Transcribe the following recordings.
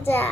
মজা।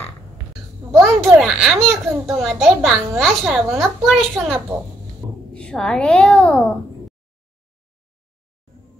বন্ধুরা, আমি এখন তোমাদের বাংলা স্বরবর্ণ পড়ে শোনাবো। স্বরেও,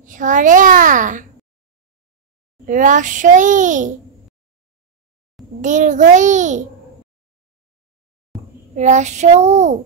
স্বরেয়া, রস্বই, দীর্ঘই, রস্বউ,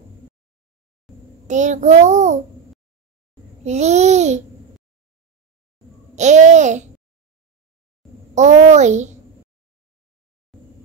দীর্ঘউ, রি, এ, ওই,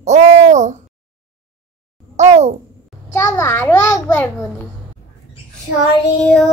ও, ও। চলো আরো একবার বলি। স্বরীয়,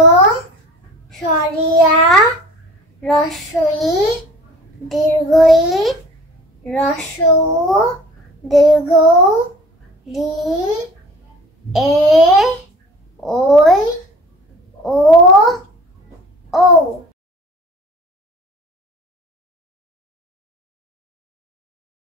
স্বরিয়া, রস্বই, দীর্ঘই, রস্বউ, দীর্ঘউ, রি, এ, ওই, ও, ও।